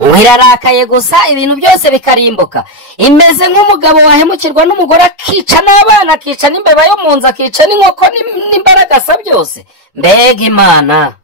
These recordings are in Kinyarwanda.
wirarakaye gusa ibintu byose bikarimbuka. Imeze nk'umugabo wahemukirwa n'umugore akica n'abana, akica n'imbeba yo mu nzu, akica n'inkoko n'imbaragasa byose. Mbega Imana!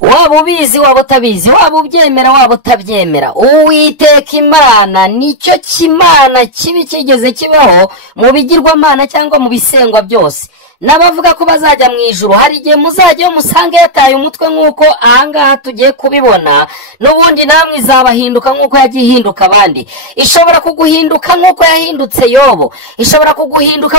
Waba ubizi waba utabizi, waba ubyemera waba utabyemera, Uwiteka Imana nicyo kimana kibi kigeze kibaho mu bigirwamana cyangwa mu bisengwa byose. N'abavuga ko bazajya mu ijuru, hari igihe muzajyayo musange yataye umutwe nk'uko ahangaha tugiye kubibona, n'ubundi namwe izabahinduka nk'uko yagiye ihinduka abandi. Ishobora kuguhinduka nk'uko yahindutse Yobo, ishobora kuguhinduka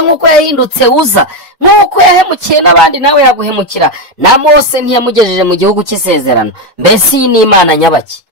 nk'uko yahindutse Uza, nk'uko yahemukiye n'abandi nawe yaguhemukira. Na Mose ntiyamugejeje mu gihugu cy'isezerano. Mbese iyi ni Imana nyabaki?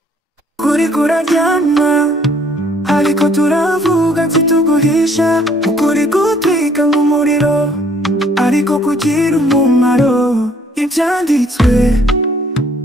Kuri kuraryama ariko turavuga ntituguhisha, ukuri gutwika nk'umuriro ariko kugira umumaro. Ibyanditswe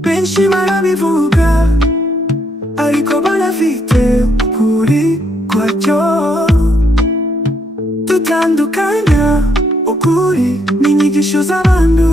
benshi barabivuga ariko barafite ukuri kwacyo. Tutandukanya ukuri n'inyigisho z'abantu,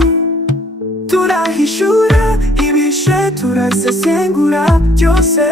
turahishura ibishe turasesengura byose.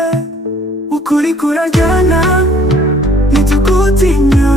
Ukuri kurajyana ntitukutinya.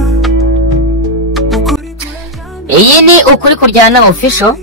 Iyi ni Ukuri Kuryana official.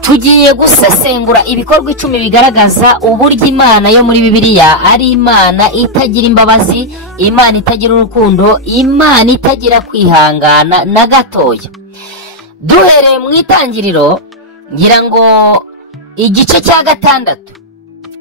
Tugiye gusesengura ibikorwa 10 bigaragaza uburyo Imana yo muri Bibiliya ari Imana itagira imbabazi, Imana itagira urukundo, Imana itagira kwihangana na gatoya. Duhereye mu itangiriro, ngira ngo igice cya 6,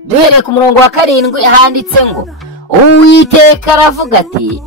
duhereye ku murongo wa 7 handitse ngo Uwiteka aravuga ati,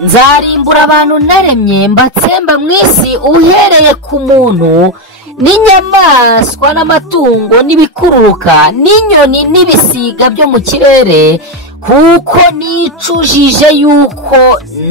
nzarimbura abantu naremye mbatsemba mu isi, uhereye ku muntu n'inyamaswa n'amatungo n'ibikururuka n'inyoni n'ibisiga byo mu kirere, kuko nicujije yuko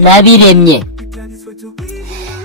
nabiremye.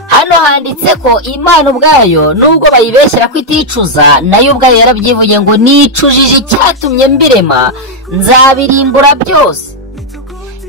Hano handitse ko Imana ubwayo nubwo bayibeshyera ko iticuza, nayo ubwayo yarabyivuye ngo nicujije icyatumye mbirema, nzabirimbura byose.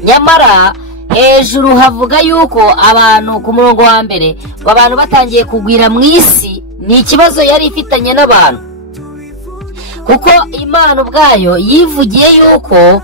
Nyamara hejuru havuga yuko abantu ku murongo wa mbere abantu batangiye kugwira mu isi, ni ikibazo yari ifitanye n'abantu, kuko Imana ubwayo yivugiye yuko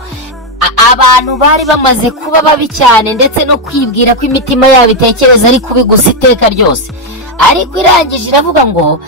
abantu bari bamaze kuba babi cyane, ndetse no kwibwira ko imitima yabo itekereza ari kubi gusa iteka ryose. Ariko irangije iravuga ngo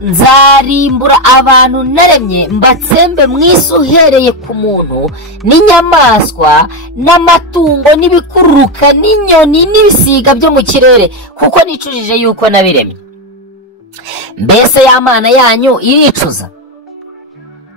nzarimbura abantu naremye mbatsembe mu isi, uhereye ku muntu n'inyamaswa n'amatungo n'ibikururuka n'inyoni n'ibisiga byo mu kirere, kuko nicujije yuko nabiremye. Mbese ya Mana yanyu iricuza?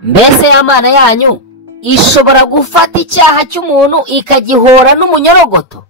Mbese ya Mana yanyu ishobora gufata icyaha cy'umuntu ikagihora n'umunyorogoto,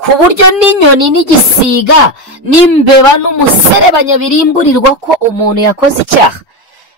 ku buryo n'inyoni n'igisiga n'imbeba n'umuserebanya birimburirwa ko umuntu yakoze icyaha?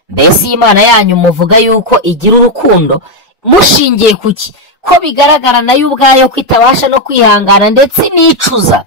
Mbese Imana yanyu muvuga yuko igira urukundo, mushingiye kuki? Ko bigaragara nayo ubwayo ko itabasha no kwihangana ndetse nicuza.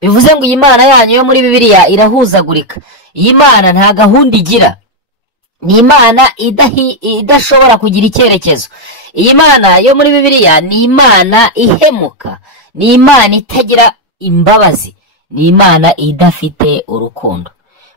Bivuze ngo iyi Imana yanyu yo muri Bibiliya irahuzagurika. Iyi Mana nta gahunda igira, ni Imana idashobora kugira icyerekezo. Iyi Mana yo muri Bibiliya ni Imana ihemuka, ni Imana itagira imbabazi, ni Imana idafite urukundo.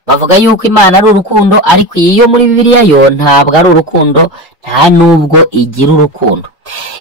Bavuga yuko Imana ari urukundo, ariko iyi yo muri Bibiliya yo ntabwo ari urukundo, nta nubwo igira urukundo.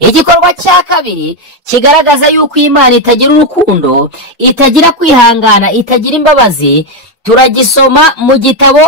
Igikorwa cya kabiri kigaragaza yuko Imana itagira urukundo, itagira kwihangana, itagira imbabazi, turagisoma mu gitabo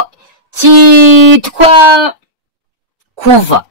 cyitwa Kuva.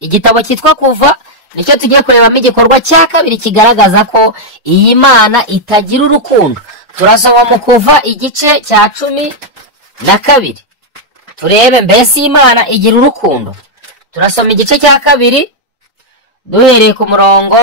Igitabo cyitwa Kuva nicyo tugiye kurebamo igikorwa cya kabiri kigaragaza ko iyi Mana itagira urukundo. Turasoma mu Kuva igice cya 12, turebe mbese Imana igira urukundo. Turasoma igice cya 2 duhereye ku murongo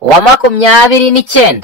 wa 29.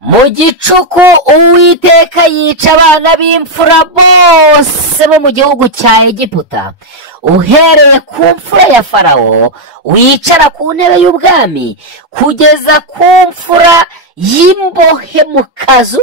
Mu gicuku Uwiteka yica abana b'imfura bose bo mu gihugu cya Egiputa, uhereye ku mfura ya Farawo wicara ku ntebe y'ubwami, kugeza ku mfura y'imbohe mu kazu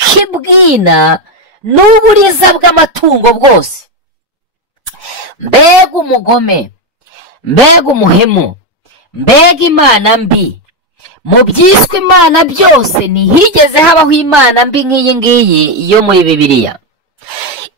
k'ibwina n'uburiza bw'amatungo bwose. Mbega umugome, mbega umuhemu, mbega Imana mbi! Mu byiswe Imana byose ntihigeze habaho Imana mbi nk'iyi ngiyi yo muri Bibiliya.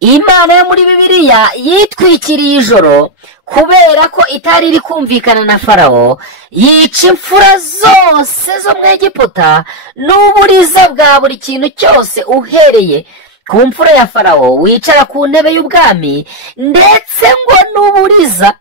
imana yo muri bibiliya yitwikiriye ijoro kubera ko itari iri kumvikana na farawo, yica imfura zose zo mu Egiputa n'uburiza bwa buri kintu cyose uhereye ku mfura ya farawo wicara ku ntebe y'ubwami, ndetse ngo n'uburiza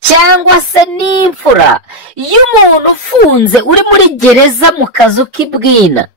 cyangwa se n'imfura y'umuntu ufunze uri muri gereza mu kazu k'ibwina,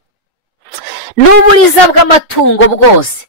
n'uburiza bw'amatungo bwose.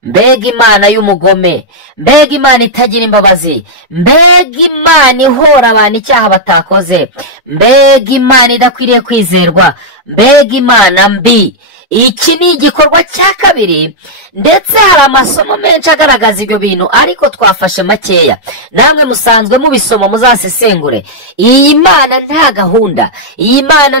Mbega imana y'umugome, mbega imana itagira imbabazi, mbega imana ihora abantu icyaha batakoze, mbega imana idakwiriye kwizerwa, mbega imana mbi. Iki ni igikorwa cya kabiri, ndetse hari amasomo menshi agaragaza ibyo bintu, ariko twafashe makeya. Namwe musanzwe mubisoma muzasesengure. Iyi mana nta gahunda, iyi mana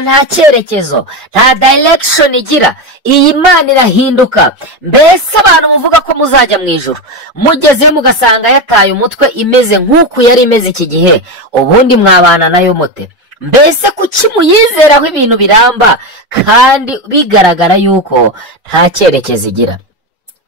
nta cyerekezo, nta direction igira. Iyi mana irahinduka. Mbese abantu muvuga ko muzajya mu ijuru, mugezeyo mugasanga yataye umutwe imeze nk'uku yari imeze iki gihe, ubundi mwabana nayo mute? Mbese kuki muyizeraho ibintu biramba kandi bigaragara yuko nta cyerekezo igira?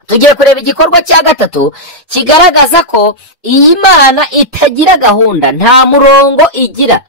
Tugiye kureba igikorwa cya gatatu kigaragaza ko iyi mana itagira gahunda, nta murongo igira.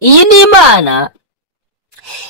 Iyi ni imana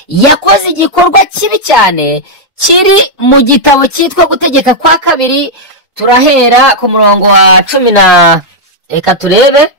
yakoze igikorwa kibi cyane kiri mu gitabo cyitwa Gutegeka kwa kabiri. Turahera ku murongo wa 10 reka turebe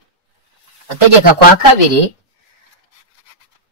Gutegeka kwa kabiri.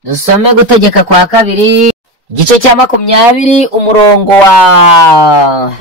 Dusome Gutegeka kwa kabiri igice cya 20 umurongo wa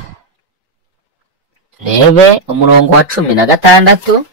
turebe umurongo wa 16.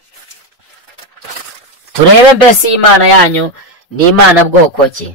Turebe mbese imana yanyu ni imana bwoko ki?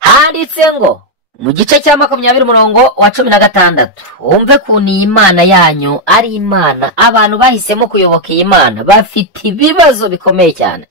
Handitse ngo mu gice cya 20 umurongo wa 16, wumve kuntu iyi imana yanyu ari imana abantu bahisemo kuyoboka iyi imana bafite ibibazo bikomeye cyane.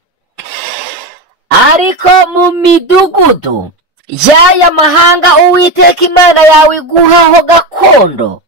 Ariko mu midugudu y'aya mahanga Uwiteka imana yawe iguhaho gakondo,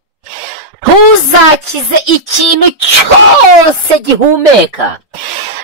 ntuzakize ikintu cyose gihumeka,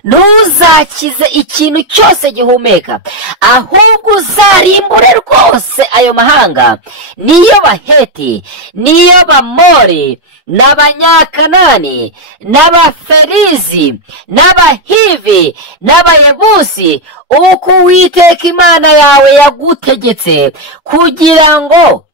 ntuzakize ikintu cyose gihumeka, ahubwo uzarimbure rwose ayo mahanga, niyo Baheti, niyo Bamori, n'Abanyakanani, n'Abaferizi, n'Abahivi, n'Abayebusi, uko Uwiteka imana yawe yagutegetse, kugira ngo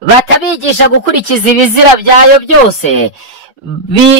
batabigisha gukurikiza ibizira byayo byose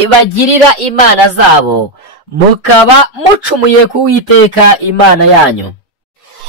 bagirira imana zabo, mukaba mucumuye ku Uwiteka imana yanyu.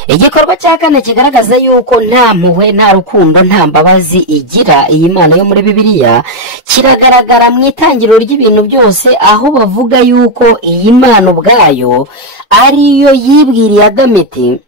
Igikorwa cya kane kigaragaza yuko nta mpuhwe, nta rukundo, nta mbabazi igira iyi mana yo muri Bibiliya, kiragaragara mu itangiriro ry'ibintu byose, aho bavuga yuko iyi mana ubwayo ariyo yibwiriye agamete,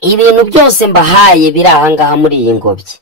ibintu byose mbahaye biri ahangaha muri iyi ngobyi,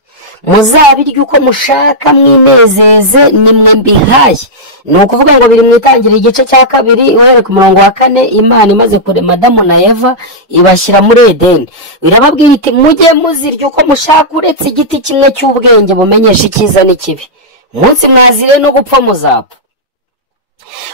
muzabirya uko mushaka mwinezeze, nimwe mbihaye. Ni ukuvuga ngo biri mu itangiriro igice cya 2 uhereye ku murongo wa 4. Imana imaze kurema Adamu na Eva ibashyira muri Edeni, birababwira iti mujye muzirya uko mushaka uretse igiti kimwe cy'ubwenge bumenyesha icyiza n'ikibi, umunsi mwazire no gupfa muzapfa.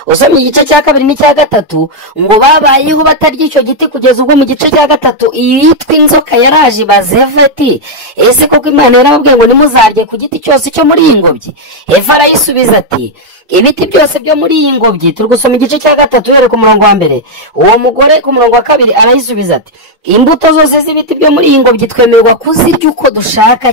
Usomye igice cya 2 n'icya 3 ngo babayeho batarya icyo giti kugeza ubwo mu gice cya 3 iyitwa inzoka yaraje bazeveti, ese koko Imana yarababwiye ngo nimuzarye ku giti cyose cyo muri iyi ngobyi? Eva arayisubiza ati ibiti byose byo muri iyi ngobyi. Turi gusoma igice cya 3 uhereye ku murongo wa 1. Uwo mugore ku murongo wa 2 arayisubiza ati imbuto zose z'ibiti byo muri iyi ngobyi twemerwa kuzirya uko dushaka,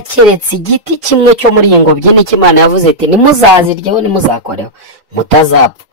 keretse igiti kimwe cyo muri iyi ngobyi n'icyo Imana yavuze ati nimuzaziryeho nimuzakoreho mutazapfa.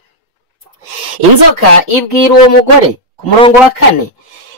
Inzoka ibwira uwo mugore ku murongo wa 4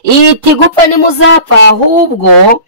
iti gupfa nimuzapfa, ahubwo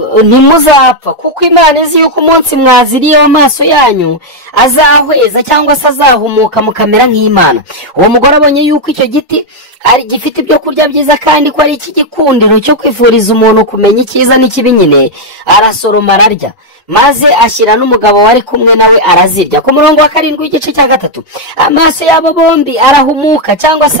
ntimuzapfa, kuko Imana izi yuko umunsi mwaziriye amaso yanyu azahweza cyangwa se azahumuka mukamera nk'Imana. Uwo mugore abonye yuko icyo giti ari gifite ibyo kurya byiza kandi ko ari iki gikundiro cyo kwifuriza umuntu kumenya icyiza n'ikibi, nyine arasoroma ararya, maze ashyira n'umugabo wari kumwe nawe arazirya. Ku murongo wa 7 w'igice cya 3 amaso yabo bombi arahumuka cyangwa se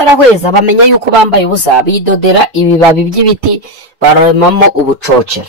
arahweza, bamenya yuko bambaye ubusa, bidodera ibibabi by'ibiti baremamo ubucocero.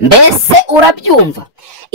Mbese urabyumva?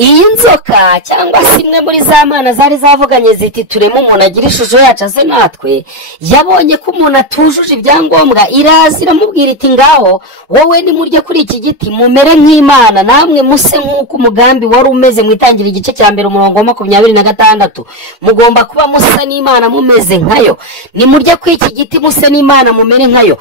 iyi nzoka cyangwa se imwe muri za mana zari zavuganye ziti tureme umuntu agira ishusho yacu ase natwe, yabonye ko umuntu atujuje ibyangombwa, iraza iramubwira iti ngaho wowe nimurye kuri iki giti mumere nk'Imana, namwe muse nk'uko umugambi wari umeze mu itangira igice cya mbere umurongo wa 26, mugomba kuba musa n'Imana mumeze nkayo, nimurye kuri iki giti muse n'Imana mumere nkayo.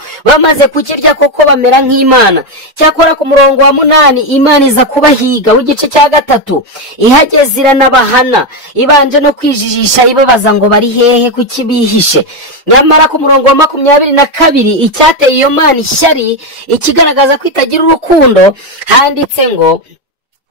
Bamaze kukirya koko bamera nk'Imana. Cyakora ku murongo wa 8 Imana iza kubahiga w'igice cya 3, ihageze iranabahana, ibanje no kwijijisha ibabaza ngo bari hehe kuki bihishe. Nyamara ku murongo wa 22 icyateye iyo mana ishyari, ikigaragaza ko itagira urukundo, handitse ngo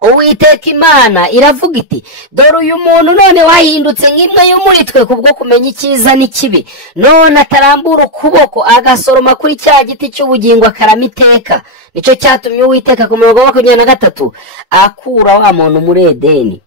Uwiteka Imana iravuga iti dore uyu muntu none wahindutse nk'imwe yo muri twe kubwo kumenya icyiza n'ikibi, none atarambura ukuboko agasoroma kuri cya giti cy'ubugingo akarama iteka. Nicyo cyatumye Uwiteka ku murongo wa 23 akura wa muntu muri Edeni,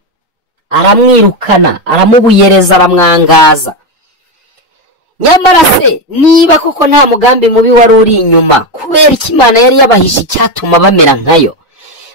aramwirukana, aramubuyereza, aramwangaza. Nyamara se niba koko nta mugambi mubi wari uri inyuma, kubera iki Imana yari yabahishe icyatuma bamera nkayo?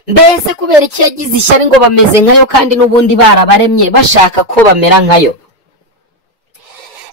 Mbese kubera iki yagize ishyari ngo bameze nkayo kandi n'ubundi barabaremye bashaka ko bamera nkayo?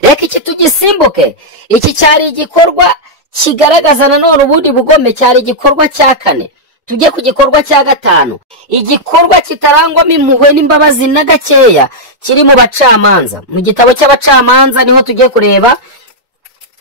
Reka iki tugisimbuke. Iki cyari igikorwa kigaragaza nanone ubundi bugome, cyari igikorwa cya 4. Tujye ku gikorwa cya 5, igikorwa kitarangwamo impuhwe n'imbabazi na gakeya, kiri mu Bacamanza. Mu gitabo cy'Abacamanza niho tujye kureba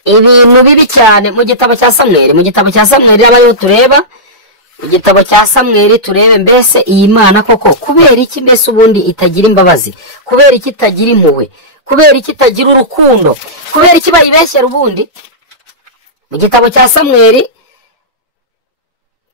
ibintu bibi cyane. Mu gitabo cya Samweli, abayo tureba igitabo cya Samweli, turebe mbese iyi Mana koko kubera iki mbese ubundi itagira imbabazi, kubera iki itagira impuhwe, kubera iki itagira urukundo, kubera iki bayibeshyera ubundi. Mu gitabo cya Samweli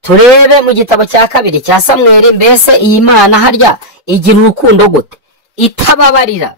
turebe mu gitabo cya 2 cya Samweli, mbese iyi Mana harya igira urukundo gute, itababarira,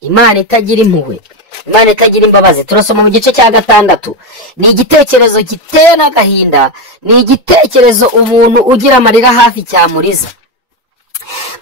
Imana itagira impuhwe, Imana itagira imbabazi. Turasoma mu gice cya 6. Ni igitekerezo giteye n'agahinda, ni igitekerezo umuntu ugira amarira hafi cyamuriza.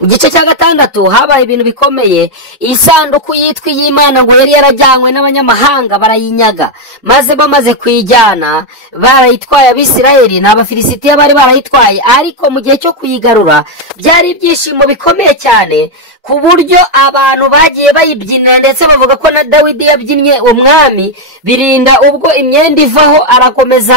Mu gice cya 6 habaye ibintu bikomeye. Isanduku yitwa y'Imana ngo yari yarajyanywe n'abanyamahanga barayinyaga, maze bamaze kuyijyana barayitwaye Abisirayeli n'Abafilisitiya bari barayitwaye. Ariko mu gihe cyo kuyigarura byari ibyishimo bikomeye cyane, ku buryo abantu bagiye bayibyinira, ndetse bavuga ko na Dawidi yabyinnye umwami, birinda ubwo imyenda ivaho arakomeza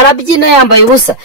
arabyina yambaye ubusa.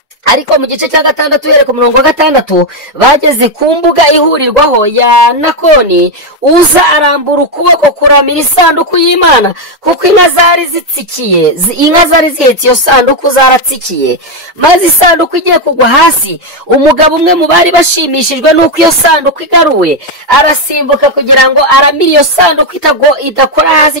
Ariko mu gice cya 6 uhereye ku murongo wa 6 bageze ku mbuga ihurirwaho ya Nakoni, uza arambura ukuboko kuramira isanduku y'Imana, kuko inka zari zitsikiye, inka zari zihetse iyo sanduku zaratsikiye. Maze isanduku igiye kugwa hasi, umugabo umwe mu bari bashimishijwe nuko iyo sanduku igaruwe, arasimbuka kugira ngo aramire iyo sanduku idakora hasi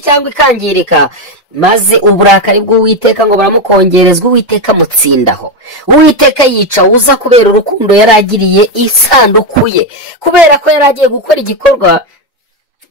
cyangwa ikangirika. Maze uburakari bw'Uwiteka ngo baramukongerezwa, Uwiteka mutsindaho. Uwiteka yica uza kubera urukundo yaragiriye isanduku ye, kubera ko yaragiye gukora igikorwa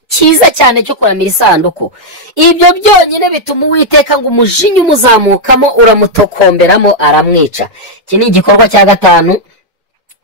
cyiza cyane cyo kuramira isanduku. Ibyo byonyine bituma Uwiteka ngo umujinya umuzamukamo, uramutokomberamo, aramwica. Iki ni igikorwa cya 5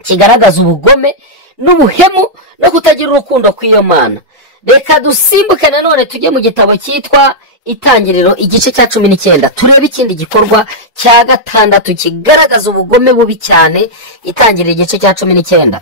kigaragaza ubugome n'ubuhemu no kutagira urukundo kw'iyo Mana. Reka dusimbuke nanone tujye mu gitabo cyitwa Itangiriro igice cya 19, turebe ikindi gikorwa cya 6 kigaragaza ubugome bubi cyane. Itangiriro igice cya 19,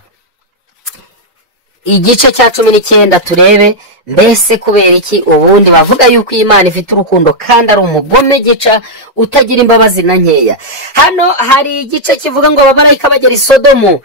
igice cya 19 turebe mbese kubera iki ubundi bavuga yuko Imana ifite urukundo kandi ari umugome gica utagira imbabazi na nkeya. Hano hari igice kivuga ngo abamarayika bagera i Sodomu,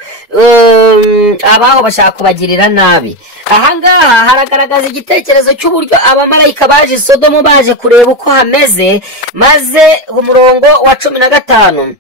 abaho bashaka kubagirira nabi. Ahangaha haragaragaza igitekerezo cy'uburyo abamarayika baje i Sodomu baje kureba uko hameze. Maze umurongo wa 15,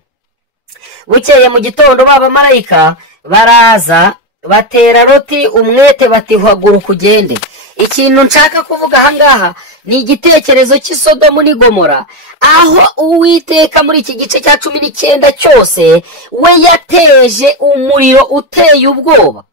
bukeye mu gitondo b'abamarayika baraza batera Loti umwete bati haguruka ugende. Ikintu nshaka kuvuga ahangaha ni igitekerezo cy'Isodomu n'i Gomora, aho Uwiteka muri iki gice cya 19 cyose we yateje umuriro uteye ubwoba.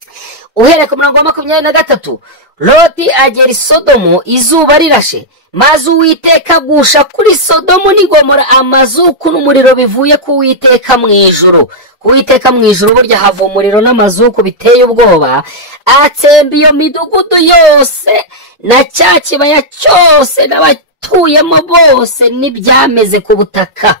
Uhereye ku murongo wa 23, Loti agera i Sodomu izuba rirashe, maze Uwiteka gusha kuri Sodomu n'i Gomora amazuku n'umuriro bivuye ku Uwiteka mu ijuru. Uwiteka mu ijuru burya hava umuriro n'amazuku biteye ubwoba, atsemba iyo midugudu yose na cya kibaya cyose n'abatuyemo bose n'ibyameze ku butaka.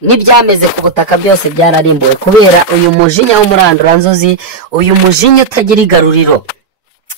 n'ibyameze ku butaka byose byararimbuwe kubera uyu mujinya w'umuranduranzuzi, uyu mujinya utagira igaruriro.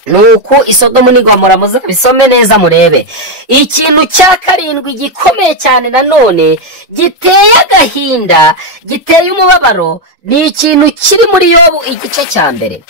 Nuko Isodomu n'i Gomora muzabisome neza murebe. Ikintu cya karindwi gikomeye cyane nanone giteye agahinda, giteye umubabaro, ni ikintu kiri muri Yobu igice cya mbere,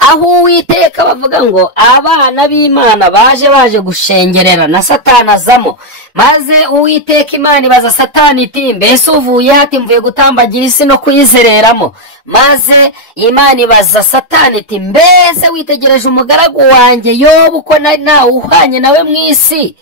aho Uwiteka bavuga ngo abana b'Imana baje gushengerera na Satani azamo. Maze Uwiteka Imana ibaza Satani iti mbese uvuye hati? Mvuye gutambagira isi no kuyizereramo. Maze Imana ibaza Satani iti mbese witegereje umugaragu wanjye Yobu ko nawe uhanye nawe mu isi,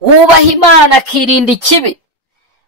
wubaha Imana akirinda ikibi?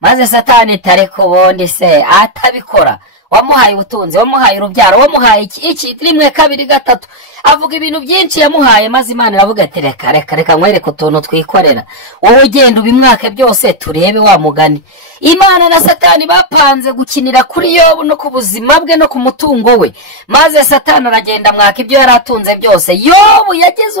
Maze Satani iti ariko ubundi se atabikora? Wamuhaye ubutunzi, wamuhaye urubyaro, wamuhaye iki rimwe kabiri gatatu, avuga ibintu byinshi yamuhaye. Maze Imana iravuga ati reka nkwereke utuntu twikorera, wowe ugenda ubimwake byose turebe wa mugani. Imana na Satani bapanze gukinira kuri Yobu no ku buzima bwe no ku mutungo we. Maze Satani aragenda mwaka ibyo yari atunze byose. Yobu yageze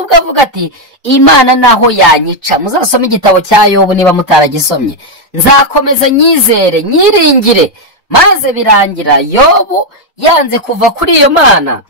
ubwo avuga ati Imana naho yanyica. Muzasome igitabo cya Yobu niba mutaragisomye. Nzakomeza nyizere nyiringire. Maze birangira Yobu yanze kuva kuri iyo Mana.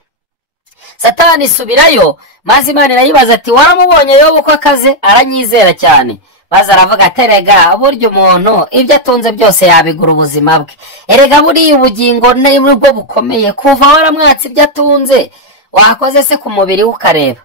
Satani subirayo. Maze Imana irayibaza ati waramubonye Yobu ko akaze? Aranyizera cyane. Maze aravuga ati erega burya umuntu ibyo atunze byose yabigura ubuzima bwe. Erega buriya ubugingo nibwo bukomeye, kuva waramwatse ibyo atunze wakoze se ku mubiri ukareba.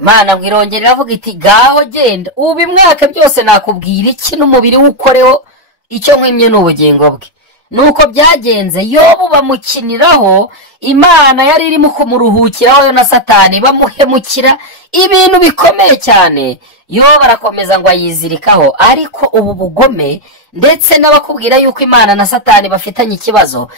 Imana ngo irongera iravuga iti gaho genda ubimwake byose, nakubwira iki n'umubiri ukoreho? Icyo nkwimye n'ubugingo bwe. Nuko byagenze, Yobu bamukiniraho, Imana yari irimo kumuruhukiraho na Satani bamuhemukira ibintu bikomeye cyane. Yobu arakomeza ngo ayizirikaho, ariko ubu bugome ndetse n'abakubwira yuko Imana na Satani bafitanye ikibazo,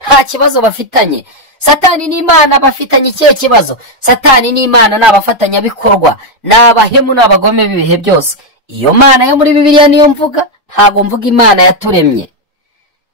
nta kibazo bafitanye. Satani n'Imana bafitanye ikihe kibazo? Satani n'Imana n'abafatanya bikorwa, n'abahemu n'abagome b'ibihe byose. Iyo Mana yo muri Bibiliya niyo mvuga, ntago mvuga Imana yaturemye.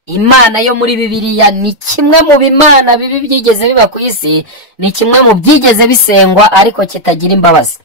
Imana yo muri Bibiliya ni kimwe mu bimana bibi byigeze biba ku isi, ni kimwe mu byigeze bisengwa ariko kitagira imbabazi,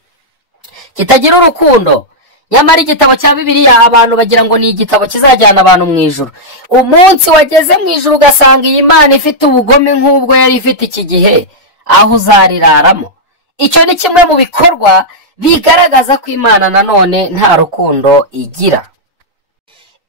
kitagira urukundo. Nyamara igitabo cya Bibiliya abantu bagira ngo ni igitabo kizajyana abantu mu ijuru. Umunsi wageze mu ijuru ugasanga iyi Mana ifite ubugome nk'ubwo yari ifite iki gihe, aho uzariraramo. Icyo ni kimwe mu bikorwa bigaragaza ko Imana nanone nta rukundo igira.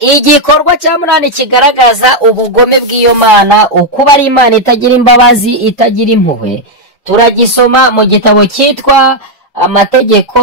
Igikorwa cya munani kigaragaza ubugome bw'iyo Mana, ukuba ari Imana itagira imbabazi, itagira impuhwe, turagisoma mu gitabo cyitwa Amategeko,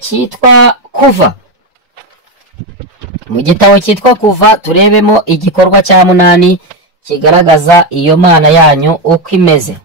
cyitwa Kuva. Mu gitabo cyitwa Kuva turebemo igikorwa cya munani kigaragaza iyo Mana yanyu uko imeze.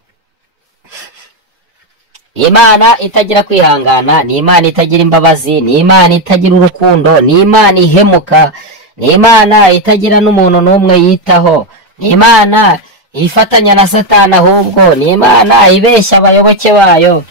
Imana itagira kwihangana, ni Imana itagira imbabazi, ni Imana itagira urukundo, ni Imana ihemuka, ni Imana itagira n'umuntu n'umwe yitaho, ni Imana ifatanya na Satani, ahubwo ni Imana ibeshya abayoboke bayo.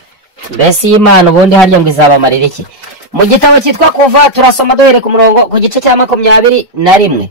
Mbese iyi Mana ubundi harya ngo izabamarira iki? Mu gitabo cyitwa Kuva turasoma duhere ku murongo ku gice cya 21.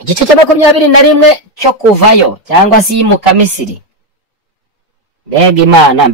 Igice cya 21 cyo kuvayo cyangwa se yimuka Misiri. Mbega Imana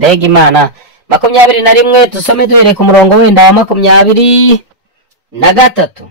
21, tusome duhere ku murongo wenda wa 23.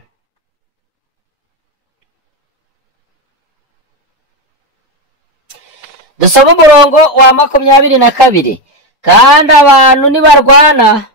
Dusoma umurongo wa 22. Kandi abantu nibarwana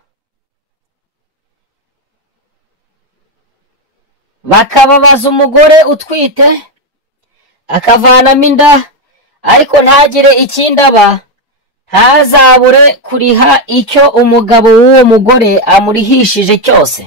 bakababaza umugore utwite akavanamo inda, ariko ntagire ikindi aba, ntazabure kuriha icyo umugabo w'uwo mugore amurihishije cyose,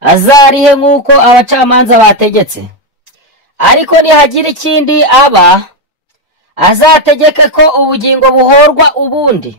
azarihe nk'uko abacamanza bategetse. Ariko nihagira ikindi aba, azategeke ko ubugingo buhorwa ubundi,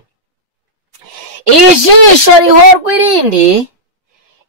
ijisho rihorwa irindi,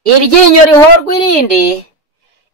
iryinyo rihorwa irindi,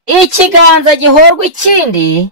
ikiganza gihorwa ikindi,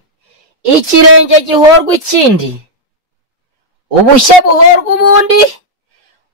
ikirenge gihorwa ikindi, ubushye buhorwa ubundi,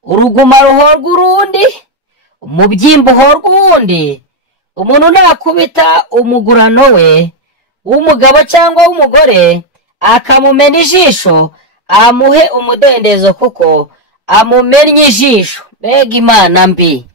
uruguma ruhorwa urundi, umubyimba uhorwa uwundi. Umuntu nakubita umugurano we w'umugabo cyangwa w'umugore akamumena ijisho, amuhe umudendezo kuko amumennye ijisho. Mbega Imana mbi!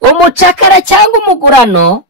Umucakara cyangwa umugurano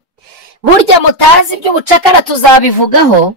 burya mutazi iby'ubucakara tuzabivugaho,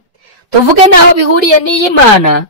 tuvuge naho bihuriye n'iyi Mana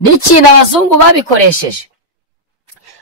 n'ikintu abazungu babikoresheje.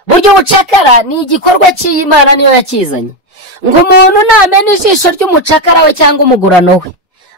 Burya ubucakara ni igikorwa cy'iyi Mana niyo yakizanye, ngo umuntu namena ijisho ry'umucakara we cyangwa umugurano we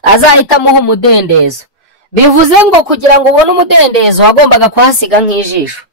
azahita amuha umudendezo. Bivuze ngo kugira ngo ubone umudendezo wagombaga kuhasiga nk'ijisho.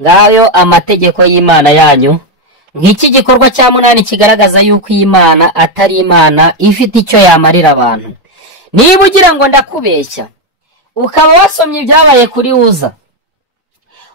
Ngayo amategeko y'Imana yanyu. Ngiki gikorwa cya 8 kigaragaza yuko iyi Mana atari Imana ifite icyo yamarira abantu. Niba ugira ngo ndakubeshya ukaba wasomye ibyabaye kuri Uza,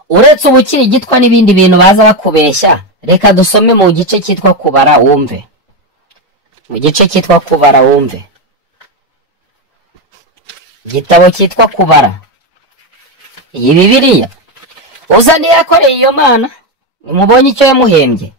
uretse ubukiri gitwa n'ibindi bintu baza bakubeshya, reka dusome mu gice cyitwa kubara wumve. Mu gice cyitwa kubara wumve. Igitabo cyitwa kubara. Iyi Bibiliya Uza ni yakoreye iyo Mana, nimubonye icyo yamuhembye.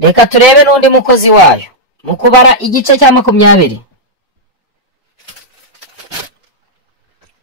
Reka turebe n'undi mukozi wayo. Mu kubara igice cya 20.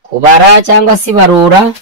Kubara cyangwa si barura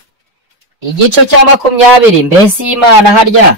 igice cya 20. Mbese Imana harya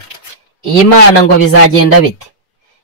iyi Mana ngo bizagenda bite?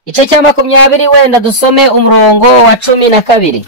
Igice cya 20 wenda dusome umurongo wa 12.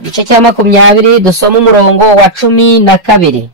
Igice cya 20 dusome umurongo wa 12.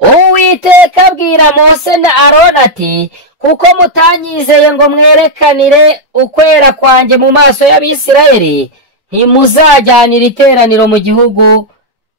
Uwiteka abwira Mose na Aroni ati, kuko mutanyizeye ngo mwerekanire ukwera kwanjye mu maso y'Abisirayeli, ntimuzajyanira iteraniro mu gihugu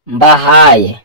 mbahaye.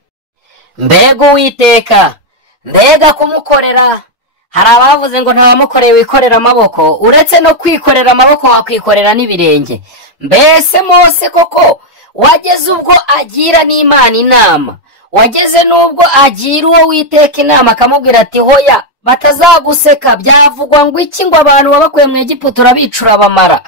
Mbega Uwiteka, mbega kumukorera. Hari abavuze ngo ntawamukoreye wikorera amaboko, uretse no kwikorera amaboko wakwikorera n'ibirenge. Mbese Mose koko wageze ubwo agira n'Imana inama, wageze nubwo agira uwo Uwiteka inama akamubwira ati hoya batazaguseka, byavugwa ngo iki ngo abantu babakuye mu Egiputa urabicura bamara.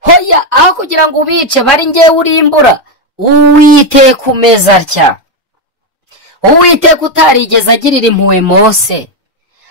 Hoya aho kugira ngo ubice bari ngewe urimbura. Uwiteka umeza atya. Uwiteka utarigeze agirira impuhwe Mose,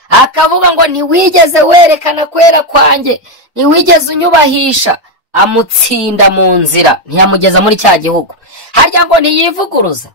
akavuga ngo ntiwigeze werekana kwera kwanjye, ntiwigeze unyubahisha, amutsinda mu nzira ntiyamugeza muri cya gihugu. Harya ngo ntiyivuguruza,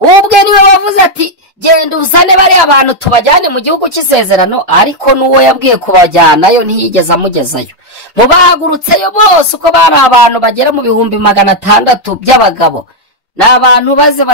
ubwe niwe wavuze ati genda uzane bari abantu tubajyane mu gihugu cy'isezerano, ariko n'uwo yabwiye kubajyanayo ntiyigeze amugezayo. Mu bahagurutseyo bose uko bari abantu bagera mu 600,000 by'abagabo, n'abantu baze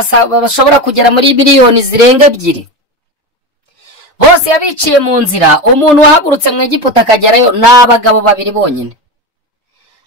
bashobora kugera muri miliyoni zirenga 2. Bose yabiciye mu nzira. Umuntu wahagurutse mu Egiputa akagerayo n'abagabo 2 bonyine.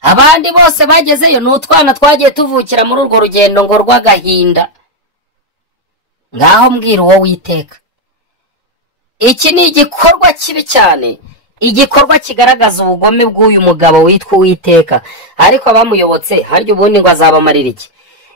Abandi bose bagezeyo n'utwana twagiye tuvukira muri urwo rugendo ngo rw'agahinda. Ngaho mbwira uwo Uwiteka. Iki ni igikorwa kibi cyane, igikorwa kigaragaza ubugome bw'uyu mugabo witwa Uwiteka. Ariko abamuyobotse harya ubundi ngo azabamarira iki?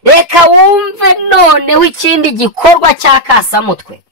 Reka wumve noneho ikindi gikorwa cy'akasamutwe.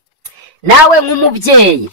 Nawe nk'umubyeyi,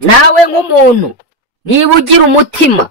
nawe nk'umuntu, niba ugira umutima,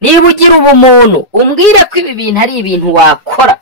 niba ugira ubumuntu, umbwire ko ibi bintu ari ibintu wakora.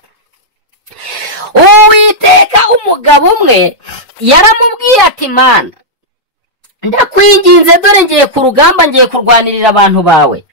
Uwiteka umugabo umwe yaramubwiye ati, Mana ndakwinginze dore ngiye ku rugamba, ngiye kurwanirira abantu bawe,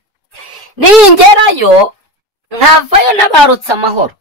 ningerayo nkavayo n'abarutse amahoro,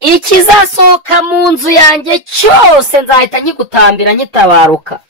ikizasohoka mu nzu yanjye cyose nzahita nkigutambira nkitabaruka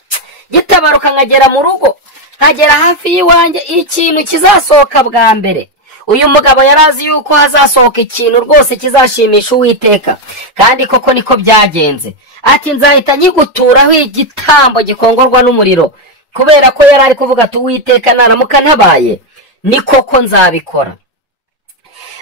nkagera mu rugo, nkagera hafi y'iwanjye, ikintu kizasohoka bwa mbere. Uyu mugabo yarazi yuko hazasohoka ikintu rwose kizashimisha Uwiteka, kandi koko niko byagenze. Ati nzahita nkiguturaho igitambo gikongorwa n'umuriro, kubera ko yari ari kuvuga ati Uwiteka naramuka ntabaye ni koko nzabikora.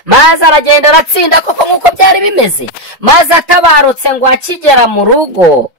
Maze aragenda aratsinda koko nk'uko byari bimeze. Maze atabarutse ngo akigera mu rugo,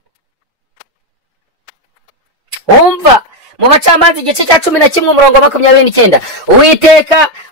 umva mu Bacamanza igice cya 11 umurongo wa 29,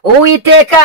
Uwiteka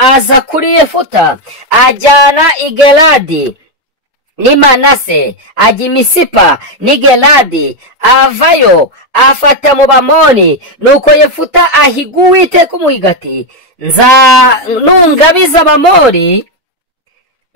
aza kuri Yefuta, ajyana i Geladi ni Manase, ajya i Misipa ni Geladi, avayo afata mu Bamoni. Nuko Yefuta ahiga Uwiteka umuhiga ati, nungabiza Abamori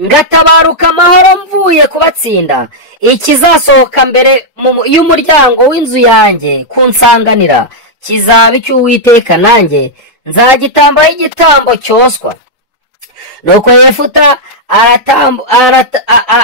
ngatabaruka amahoro mvuye kubatsinda, ikizasohoka mbere y'umuryango w'inzu yanjye kunsanganira kizaba icy'Uwiteka, nanjye nzagitambaho igitambo cyoswa. Nuko Yefuta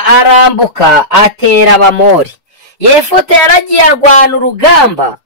arambuka atera Abamori. Yefuta yaragiye arwana urugamba,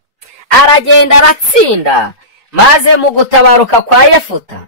aragenda aratsinda, maze mu gutabaruka kwa Yefuta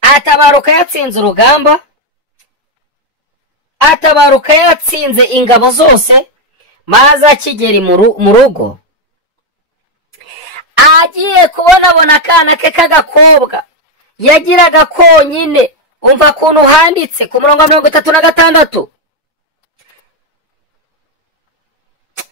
atabaruka yatsinze urugamba, atabaruka yatsinze ingabo zose, maze akigera mu rugo agiye kubonabona akana ke k'agakobwa yagiraga konyine. Umva kuntu handitse ku murongo wa 36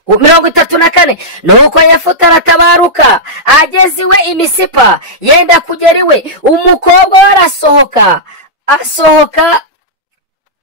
34. Nuko Yefuta aratabaruka, ageze iwe i Misipa, yenda kugera iwe, umukobwa we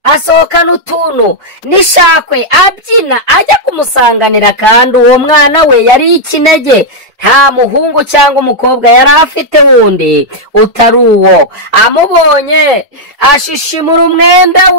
asohoka n'utuntu n'ishakwe abyina ajya kumusanganira, kandi uwo mwana we yari ikinege, nta muhungu cyangwa umukobwa yari afite wundi utari uwo. Amubonye ashishimura umwenda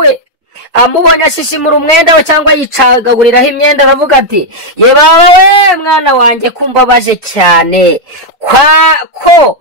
we, cyangwa yicagaguriraho imyenda, aravuga ati, ye bawe mwana wanjye, kumbabaje cyane ko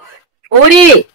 uri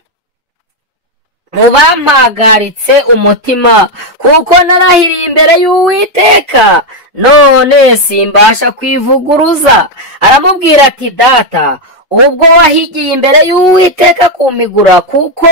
mu bampagaritse umutima, kuko narahiriye imbere y'Uwiteka, none simbasha kwivuguruza. Aramubwira ati, data, ubwo wahigiye imbere y'Uwiteka kumigura, kuko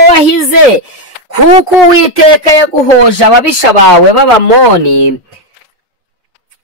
Uwiteka yaguhoje ababisha bawe b'Abamoni.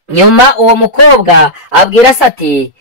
Nyuma uwo mukobwa abwira se ati,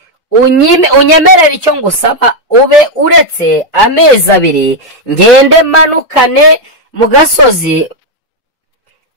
unyemerere icyo ngusaba, ube uretse amezi 2 ngende manukane mu gasozi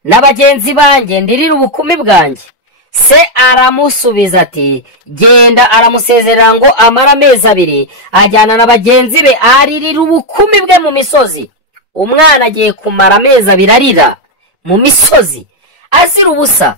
n'abagenzi banjye ndirira ubukumi bwanjye. Se aramusubiza ati, genda. Aramusezerera ngo amara amezi 2 ajyana na bagenzi be aririra ubukumi bwe mu misozi. Umwana agiye kumara amezi 2 arira mu misozi, azira ubusa,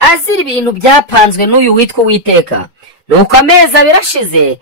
azira ibintu byapanzwe n'uyu witwa Uwiteka. Nuko amezi 2 ashize,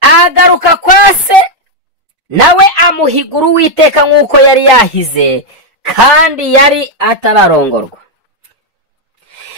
agaruka kwa se, nawe amuhigura Uwiteka nk'uko yari yahize, kandi yari atararongorwa.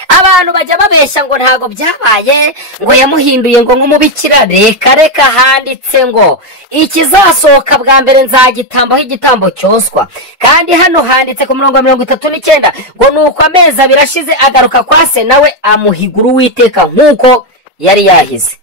Abantu bajya babeshya ngo ntago byabaye, ngo yamuhinduye ngo nk'umubikira. Reka handitse ngo ikizasohoka bwa mbere nzagitambaho igitambo cyoswa. Kandi hano handitse ku murongo wa 39 ngo nuko amezi 2 ashize agaruka kwa se, nawe amuhigura Uwiteka nk'uko yari yahize,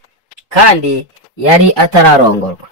kandi yari atararongorwa.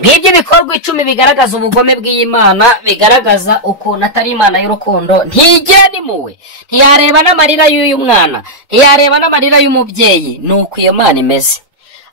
Ngibyo bikorwa 10 bigaragaza ubugome bw'Imana, bigaragaza ukuntu atari Imana y'urukundo. Ntigera nimuwe, ntiyareba n'amarira y'uyu mwana, ntiyareba n'amarira y'umubyeyi. Nuko iyo Mana imeze.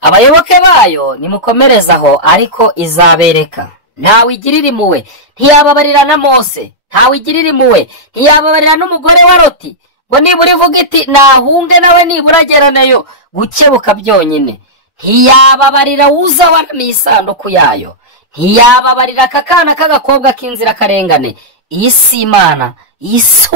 Abayoboke bayo nimukomerezaho, ariko izabereka. Ntawe igirira impuhwe, ntiyababarira na Mose, ntawe igirira impuhwe, ntiyababarira n'umugore wa Loti, ngo nibura ivuga iti nahunge nawe nibura ageraneyo, gukebuka byonyine. Ntiyababarira uza waramiye isanduku yayo, ntiyababarira akakana k'agakobwa k'inzira karengane. Iyi si Imana, iyi si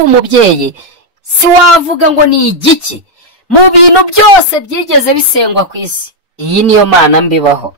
umubyeyi, si wavuga ngo ni igiki mu bintu byose byigeze bisengwa ku isi. Iyi niyo Mana mbibaho.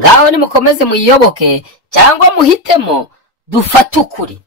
Ngaho nimukomeze muyiyoboke, cyangwa muhitemo dufate ukuri.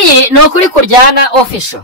Iyi ni Ukuri Kuryana official.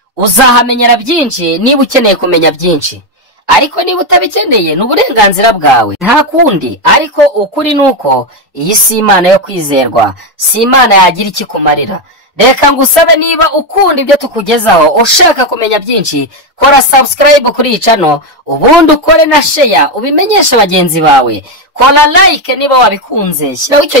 Uzahamenyera byinshi niba ukeneye kumenya byinshi, ariko niba utabikeneye n'uburenganzira bwawe, nta kundi. Ariko ukuri nuko iyi si Imana yo kwizerwa, si Imana yagira ikikumarira. Reka ngusabe, niba ukunda ibyo tukugezaho, ushaka kumenya byinshi, kora subscribe kuri iyi channel, ubundi ukore na share ubimenyesha bagenzi bawe. Kora like niba wabikunze, shyiraho icyo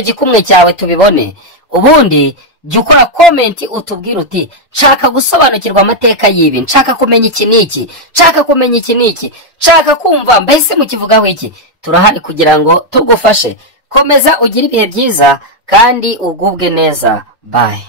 gikumwe cyawe tubibone. Ubundi jya ukora comment utubwira uti, nshaka gusobanukirwa amateka y'ibi, nshaka kumenya iki n'iki, nshaka kumenya iki n'iki, nshaka kumva mbese mukivugaho iki. Turahari kugira ngo tugufashe. Komeza ugire ibihe byiza kandi ugubwe neza. Bye.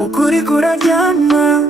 Ukuri kuraryana,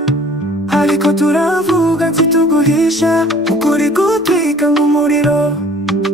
ariko turavuga ntituguhisha. Ukuri gutwika nk'umuriro,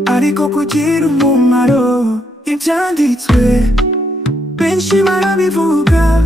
ariko kugira umumaro. Ibyanditswe benshi barabivuga,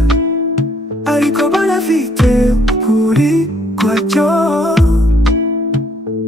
ariko barafite ukuri kwacyo.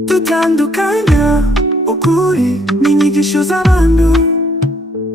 Tutandukanya ukuri n'inyigisho z'abantu,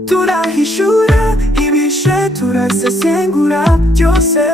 turahishura ibishe turasesengura byose.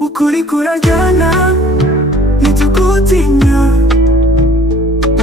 Ukuri kuraryana, ntitugutinya.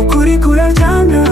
Ukuri kuraryana.